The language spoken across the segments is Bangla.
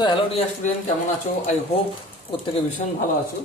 সো হ্যালো ডিয়ার স্টুডেন্ট, কেমন আছো? আই হোপ প্রত্যেকে ভীষণ ভালো আছো।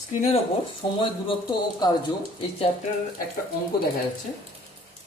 স্ক্রিনের ওপর সময়, দূরত্ব ও কার্য এই চ্যাপ্টারের একটা অঙ্ক দেখা যাচ্ছে।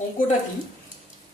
অঙ্কটা কি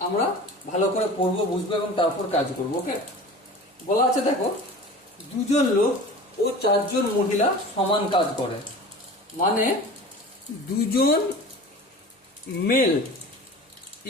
আমরা ভালো করে পড়বো, বুঝবো এবং তারপর কাজ করবো। ওকে, বলা আছে দেখো, দুজন লোক ও চারজন মহিলা সমান কাজ করে, মানে দুজন মেল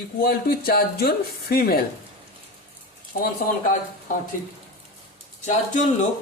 ইকুয়াল টু চারজন ফিমেল, সমান সমান কাজ। হ্যাঁ ঠিক, চারজন লোক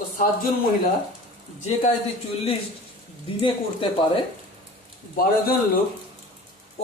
ও সাতজন মহিলা যে কাজটি 40 দিনে করতে পারে, 12 জন লোক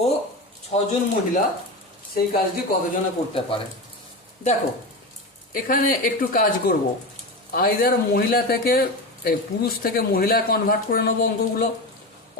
ও 6 জন মহিলা সেই কাজটি কতজনে করতে পারে। দেখো এখানে একটু কাজ করব, আইদার মহিলা থেকে পুরুষ থেকে মহিলায় কনভার্ট করে নেবো অঙ্কগুলো,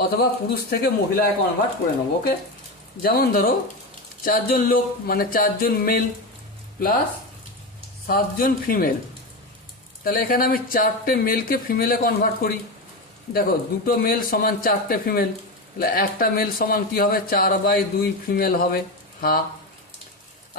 অথবা পুরুষ থেকে মহিলায় কনভার্ট করে নেবো। ওকে, যেমন ধরো চারজন লোক মানে চারজন মেল প্লাস 7 জন ফিমেল, তাহলে এখানে আমি 4টে মেলকে ফিমেলে কনভার্ট করি। দেখো দুটো মেল সমান 4টে ফিমেল, তাহলে একটা মেল সমান কি হবে, 4/2 ফিমেল হবে। হ্যাঁ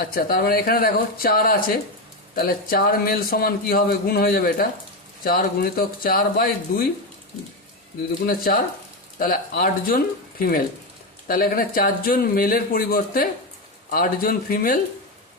আচ্ছা, তার মানে এখানে দেখো 4 আছে, তাহলে 4 মেল সমান কি হবে, গুণ হয়ে যাবে, এটা 4 গুণিতক 4/2, 2 দুগুণে 4, তাহলে 8 জন ফিমেল। তাহলে এখানে 4 জন মেলের পরিবর্তে 8 জন ফিমেল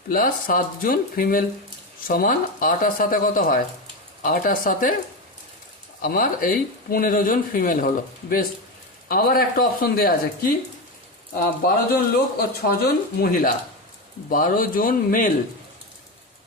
প্লাস 7 জন ফিমেল সমান 8 আর সাথে কত হয়, 8 আর সাথে আমার এই 15 জন ফিমেল হলো। বেশ, আবার একটা অপশন দেওয়া আছে কি, 12 জন লোক ও 6 জন মহিলা, 12 জন মেল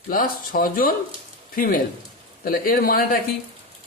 প্লাস 6 জন ফিমেল। তাহলে এর মানেটা কি,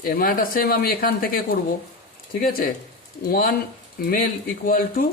এর মানেটা সেম আমি এখান থেকে করব। ঠিক আছে, 1 মেল ইকুয়াল টু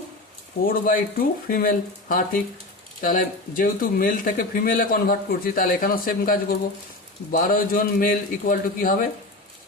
4/2 ফিমেল। হ্যাঁ ঠিক, তাহলে যেহেতু মেল থেকে ফিমেলে কনভার্ট করছি, তাহলে এখানেও সেম কাজ করব। 12 জন মেল ইকুয়াল টু কী হবে,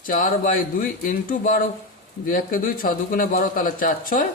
4/2 ইন্টু 12, 2 1 2, 6 দুগুণে 12, তাহলে 4 6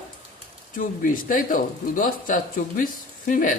24, তাই তো, 2 10 4 24 ফিমেল।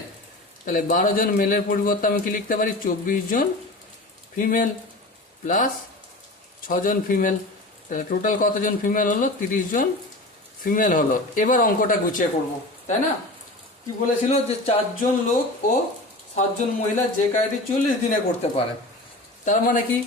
তাহলে 12 জন মেলের পরিবর্তে আমি কি লিখতে পারি, 24 জন ফিমেল প্লাস 6 জন ফিমেল, তাহলে টোটাল কতজন ফিমেল হলো, 30 জন ফিমেল হলো। এবার অঙ্কটা গুছিয়ে করব, তাই না? কি বলেছিল যে 4 জন লোক ও 7 জন মহিলা যে কাজটি 40 দিনে করতে পারে, তার মানে কি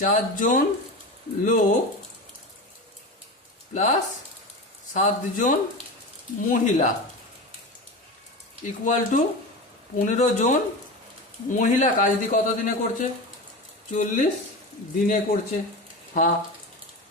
4 জন লোক প্লাস 7 জন মহিলা ইকুয়াল টু 15 জন মহিলা কাজটি কত দিনে করছে, 40 দিনে করছে। হ্যাঁ,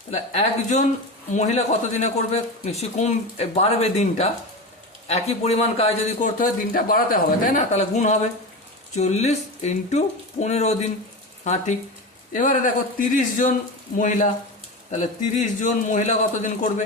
তাহলে একজন মহিলা কত দিনে করবে, নিশ্চয়ই কম বাড়বে দিনটা, একই পরিমাণ কাজ যদি করতে হয় দিনটা বাড়াতে হবে, তাই না? তাহলে গুণ হবে 40 ইন্টু 15 দিন। হ্যাঁ ঠিক, এবারে দেখো 30 জন মহিলা, তাহলে 30 জন মহিলা কত দিন করবে,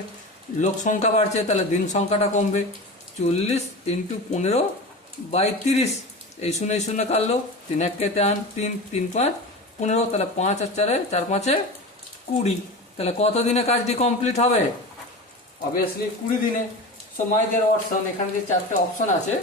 লোক সংখ্যা বাড়ছে তাহলে দিন সংখ্যাটা কমবে, 40 ইন্টু 15/30, এই শূন্য কাটলো, 3 1 3, 3 3 5 15, তাহলে 5 আর 4 4 5 20, তাহলে কত দিনে কাজটি কমপ্লিট হবে, অবভিয়াসলি 20 দিনে। সো মাই ডিয়ার অপশন, এখানে যে 4টে অপশন আছে,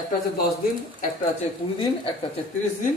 একটা আছে 10 দিন, একটা আছে 20 দিন, একটা আছে 30 দিন,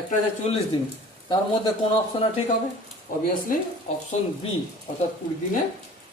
একটা আছে 40 দিন, তার মধ্যে কোন অপশনটা ঠিক হবে, অবভিয়াসলি অপশন বি, অর্থাৎ 20 দিনে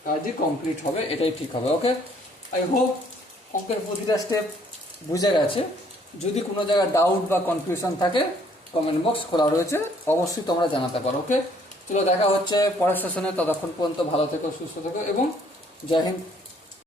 কাজটি কমপ্লিট হবে, এটাই ঠিক হবে। ওকে, আই হোপ অঙ্কের প্রতিটা স্টেপ বুঝে গেছে। যদি কোনো জায়গায় ডাউট বা কনফিউশন থাকে, কমেন্ট বক্স খোলা রয়েছে, অবশ্যই তোমরা জানাতে পারো। ওকে, চলো দেখা হচ্ছে পরের সেশনে, ততক্ষণ পর্যন্ত ভালো থেকো, সুস্থ থেকো এবং জয় হিন্দ।